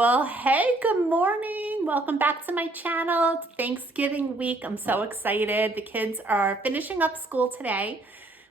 Well, hey, good morning. Welcome back to my channel. It's Thanksgiving week. I'm so excited. The kids are finishing up school today.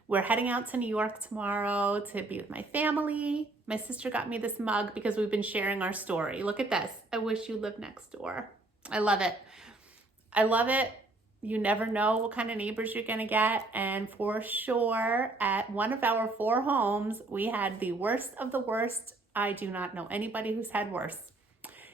We're heading out to New York tomorrow to be with my family. My sister got me this mug because we've been sharing our story. Look at this. I wish you lived next door. I love it. I love it. You never know what kind of neighbors you're going to get. And for sure, at one of our 4 homes, we had the worst of the worst. I do not know anybody who's had worse.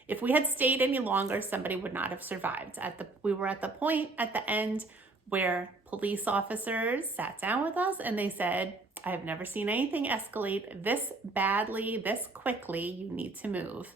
If we had stayed any longer, somebody would not have survived. We were at the point at the end where police officers sat down with us and they said, I have never seen anything escalate this badly, this quickly. You need to move.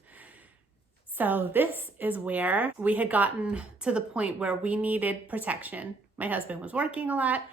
So this is where we had gotten to the point where we needed protection. My husband was working a lot.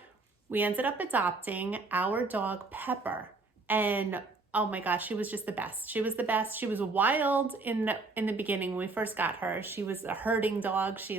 We ended up adopting our dog Pepper, and oh my gosh, she was just the best. She was the best. She was wild in the beginning when we first got her. She was a herding dog. She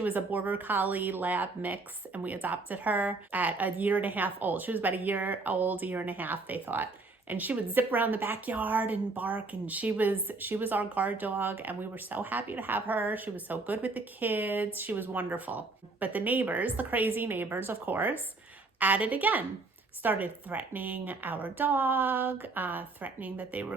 was a border collie lab mix, and we adopted her at 1.5 years old. She was about 1 year old, 1.5 years, they thought. And she would zip around the backyard and bark, and she was our guard dog, and we were so happy to have her. She was so good with the kids. She was wonderful. But the neighbors, the crazy neighbors, of course, at it again. Started threatening our dog, threatening that they were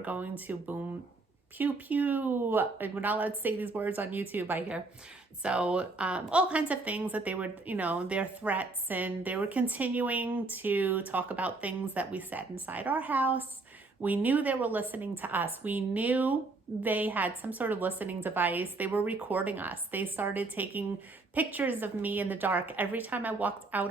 going to boom, pew, pew. We're not allowed to say these words on YouTube, I hear. So all kinds of things that they would, their threats, and they were continuing to talk about things that we said inside our house. We knew they were listening to us. We knew they had some sort of listening device. They were recording us. They started taking pictures of me in the dark. Every time I walked out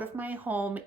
of my home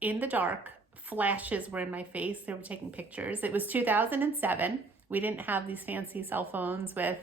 in the dark, flashes were in my face. They were taking pictures. It was 2007. We didn't have these fancy cell phones with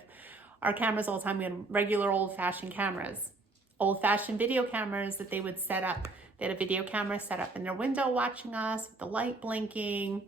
our cameras all the time. We had regular old-fashioned cameras, old-fashioned video cameras that they would set up. They had a video camera set up in their window watching us with the light blinking.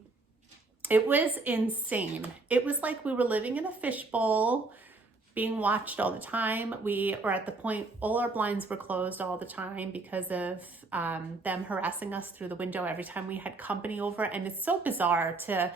It was insane. It was like we were living in a fishbowl, being watched all the time. We were at the point, all our blinds were closed all the time because of them harassing us through the window every time we had company over. And it's so bizarre to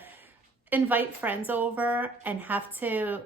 invite friends over and have to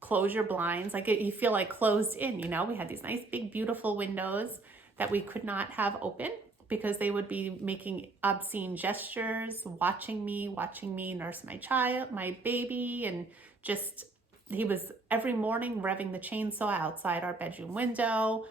close your blinds. Like you feel like closed in, We had these nice, big, beautiful windows that we could not have open because they would be making obscene gestures, watching me nurse my child, my baby, and he was every morning revving the chainsaw outside our bedroom window,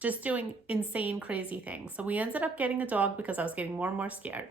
just doing insane, crazy things. So we ended up getting a dog because I was getting more and more scared.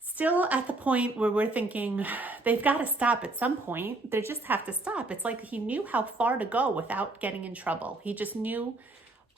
Still at the point where we're thinking, they've got to stop at some point. They just have to stop. It's like he knew how far to go without getting in trouble. He just knew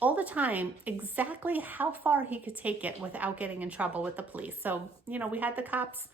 all the time exactly how far he could take it without getting in trouble with the police. So, we had the cops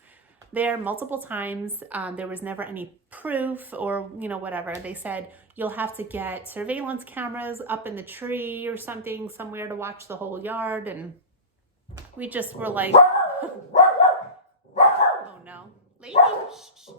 there multiple times. There was never any proof or, whatever. They said, you'll have to get surveillance cameras up in the tree or something, somewhere to watch the whole yard. And we just were like, oh no, lady, shh.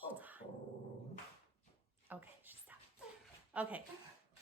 Hold on. Okay, she stopped. Okay,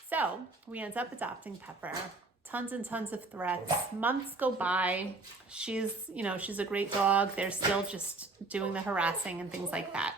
so we end up adopting Pepper. Tons and tons of threats. Months go by. She's a great dog. They're still just doing the harassing and things like that.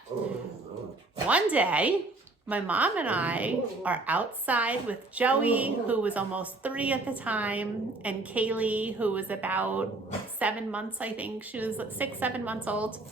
One day, my mom and I are outside with Joey, who was almost 3 at the time, and Kaylee, who was about 7 months, I think. She was 6, 7 months old.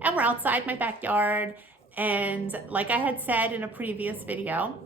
And we're outside my backyard. And like I had said in a previous video,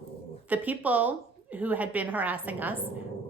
the people who had been harassing us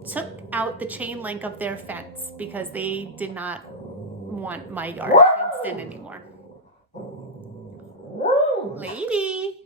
took out the chain link of their fence because they did not want my yard fenced in anymore. Lady,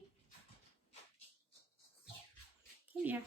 come here.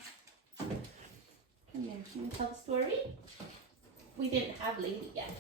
Come here. Can you tell the story? We didn't have Lady yet.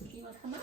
You want to come up?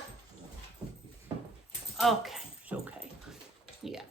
Okay, okay. Yeah.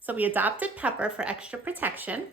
So we adopted Pepper for extra protection,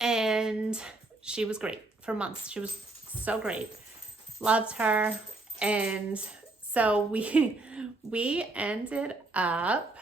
and she was great for months. She was so great. Loved her. And so we ended up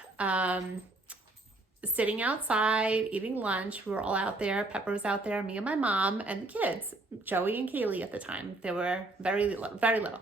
sitting outside, eating lunch. We were all out there. Pepper was out there, me and my mom and the kids, Joey and Kaylee at the time. They were very little.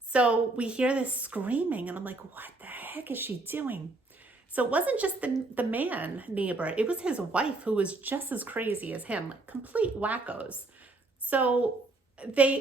So we hear this screaming, and I'm like, what the heck is she doing? So it wasn't just the man neighbor, it was his wife who was just as crazy as him, like complete wackos. So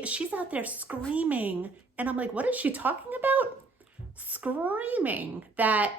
she's out there screaming, and I'm like, what is she talking about? Screaming that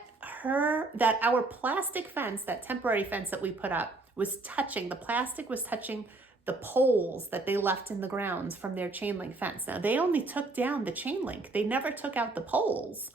our plastic fence, that temporary fence that we put up, the plastic was touching the poles that they left in the grounds from their chain link fence. Now they only took down the chain link. They never took out the poles.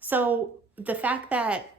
So the fact that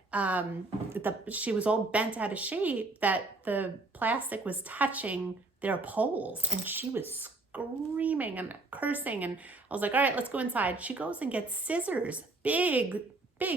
she was all bent out of shape, that the plastic was touching their poles, and she was screaming and cursing, and I was like, all right, let's go inside. She goes and gets scissors, big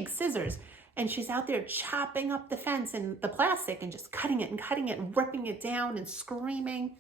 scissors, and she's out there chopping up the fence and the plastic and just cutting it and ripping it down and screaming.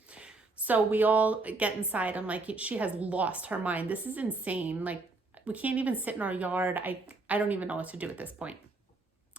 So we all get inside. I'm like, she has lost her mind. This is insane. Like, we can't even sit in our yard. I don't even know what to do at this point.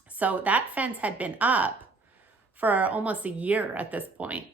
So that fence had been up for almost a year at this point.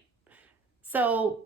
So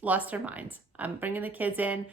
lost her mind. I'm bringing the kids in.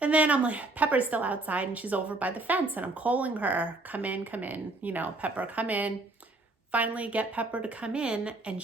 And then I'm like, Pepper's still outside and she's over by the fence, and I'm calling her, come in, Pepper, come in. Finally get Pepper to come in, and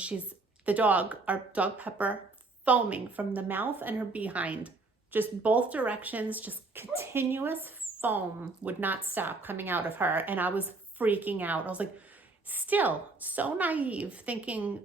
our dog Pepper, foaming from the mouth and her behind, just both directions, just continuous foam would not stop coming out of her. And I was freaking out. I was like, still so naive, thinking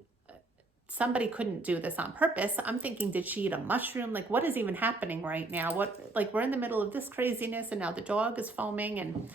somebody couldn't do this on purpose. I'm thinking, did she eat a mushroom? Like, what is even happening right now? We're in the middle of this craziness, and now the dog is foaming. And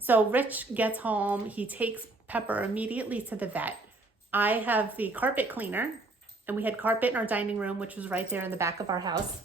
so Rich gets home. He takes Pepper immediately to the vet. I have the carpet cleaner, and we had carpet in our dining room, which was right there in the back of our house.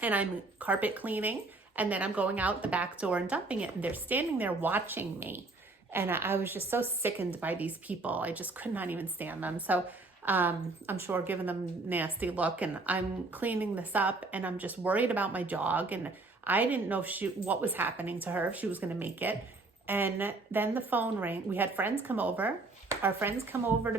And I'm carpet cleaning, and then I'm going out the back door and dumping it. And they're standing there watching me. And I was just so sickened by these people. I just could not even stand them. So I'm sure giving them nasty look, and I'm cleaning this up, and I'm just worried about my dog. And I didn't know what was happening to her, if she was going to make it. And then the phone rang. We had friends come over. Our friends come over to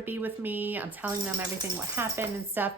be with me. I'm telling them everything, what happened and stuff.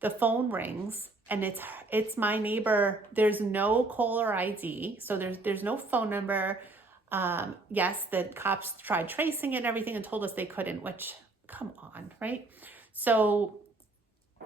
The phone rings, and it's my neighbor. There's no caller ID, so there's no phone number. Yes, the cops tried tracing it and everything and told us they couldn't, which, come on, right? So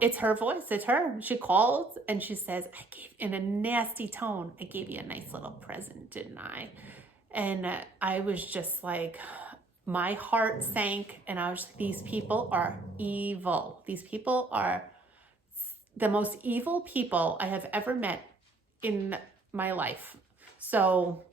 it's her voice. It's her. She calls and she says, in a nasty tone, I gave you a nice little present, didn't I? And I was just like, my heart sank, and I was like, these people are evil. These people are the most evil people I have ever met in my life. So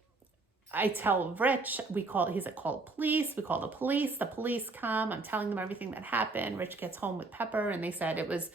I tell Rich, he's like, call the police. We call the police come. I'm telling them everything that happened. Rich gets home with Pepper, and they said it was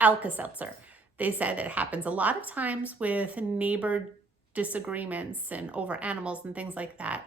Alka-Seltzer. They said that it happens a lot of times with neighbor disagreements and over animals and things like that.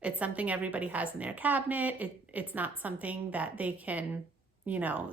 It's something everybody has in their cabinet. It's not something that they can,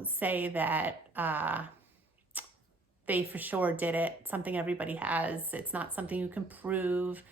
say that they for sure did it. Something everybody has. It's not something you can prove.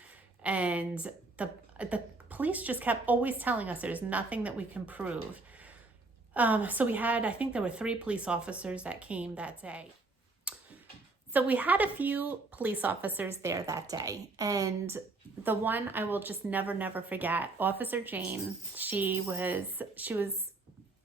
And the police just kept always telling us there's nothing that we can prove. So we had, I think there were 3 police officers that came that day. So we had a few police officers there that day. And the one I will just never forget, Officer Jane, she was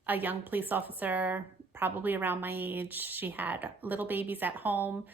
a young police officer, probably around my age. She had little babies at home.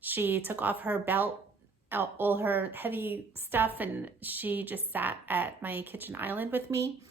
She took off her belt, all her heavy stuff, and she just sat at my kitchen island with me.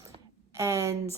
And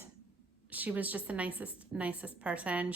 she was just the nicest person.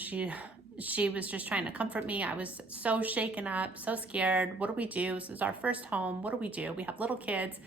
She was just trying to comfort me. I was so shaken up, so scared. What do we do? This is our first home. What do we do? We have little kids.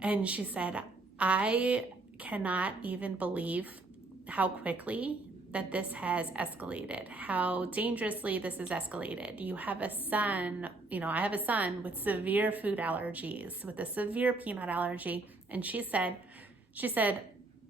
And she said, I cannot even believe how quickly that this has escalated, how dangerously this has escalated. You have a son, I have a son with severe food allergies, with a severe peanut allergy. And she said,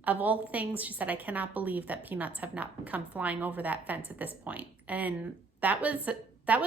of all things, she said, I cannot believe that peanuts have not come flying over that fence at this point. And that was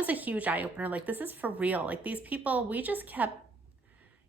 a huge eye opener. Like, this is for real. Like, these people, we just kept,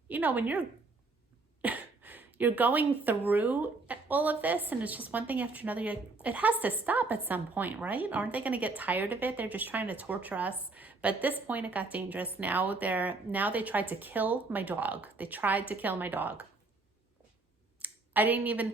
when you're going through all of this and it's just one thing after another, it has to stop at some point, right? Aren't they going to get tired of it? They're just trying to torture us. But at this point, it got dangerous. Now they tried to kill my dog. They tried to kill my dog. I didn't even,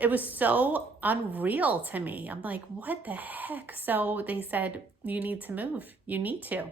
it was so unreal to me. I'm like, what the heck? So they said, you need to move. You need to.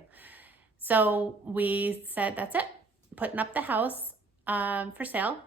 So we said, that's it, putting up the house for sale.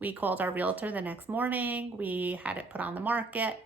We called our realtor the next morning. We had it put on the market.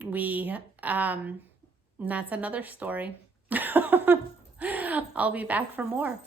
And that's another story. I'll be back for more.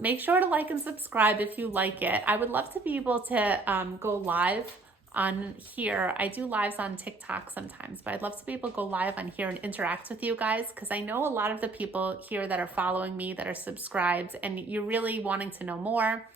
Make sure to like and subscribe if you like it. I would love to be able to go live on here. I do lives on TikTok sometimes, but I'd love to be able to go live on here and interact with you guys, because I know a lot of the people here that are following me, that are subscribed, and you're really wanting to know more.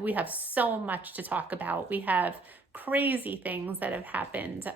We have so much to talk about. We have crazy things that have happened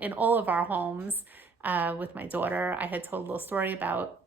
in all of our homes. With my daughter, I had told a little story about,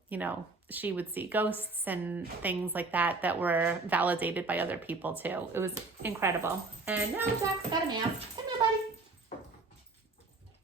she would see ghosts and things like that that were validated by other people too. It was incredible. And now Jack's got a mask. Come here, buddy.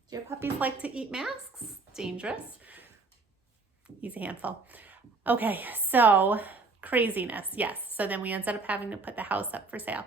Do your puppies like to eat masks? Dangerous. He's a handful. Okay, so craziness. Yes. So then we ended up having to put the house up for sale.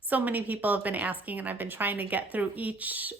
So many people have been asking, and I've been trying to get through each,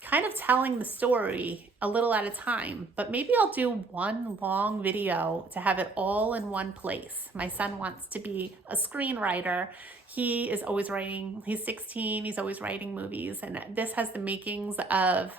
kind of telling the story a little at a time, but maybe I'll do one long video to have it all in one place. My son wants to be a screenwriter. He is always writing. He's 16. He's always writing movies. And this has the makings of,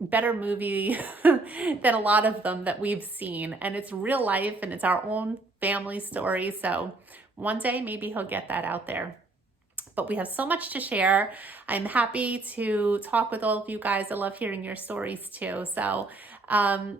better movie than a lot of them that we've seen. And it's real life, and it's our own family story. So one day maybe he'll get that out there. But we have so much to share. I'm happy to talk with all of you guys. I love hearing your stories too. So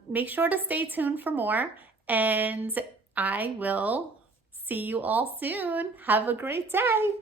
make sure to stay tuned for more, and I will see you all soon. Have a great day.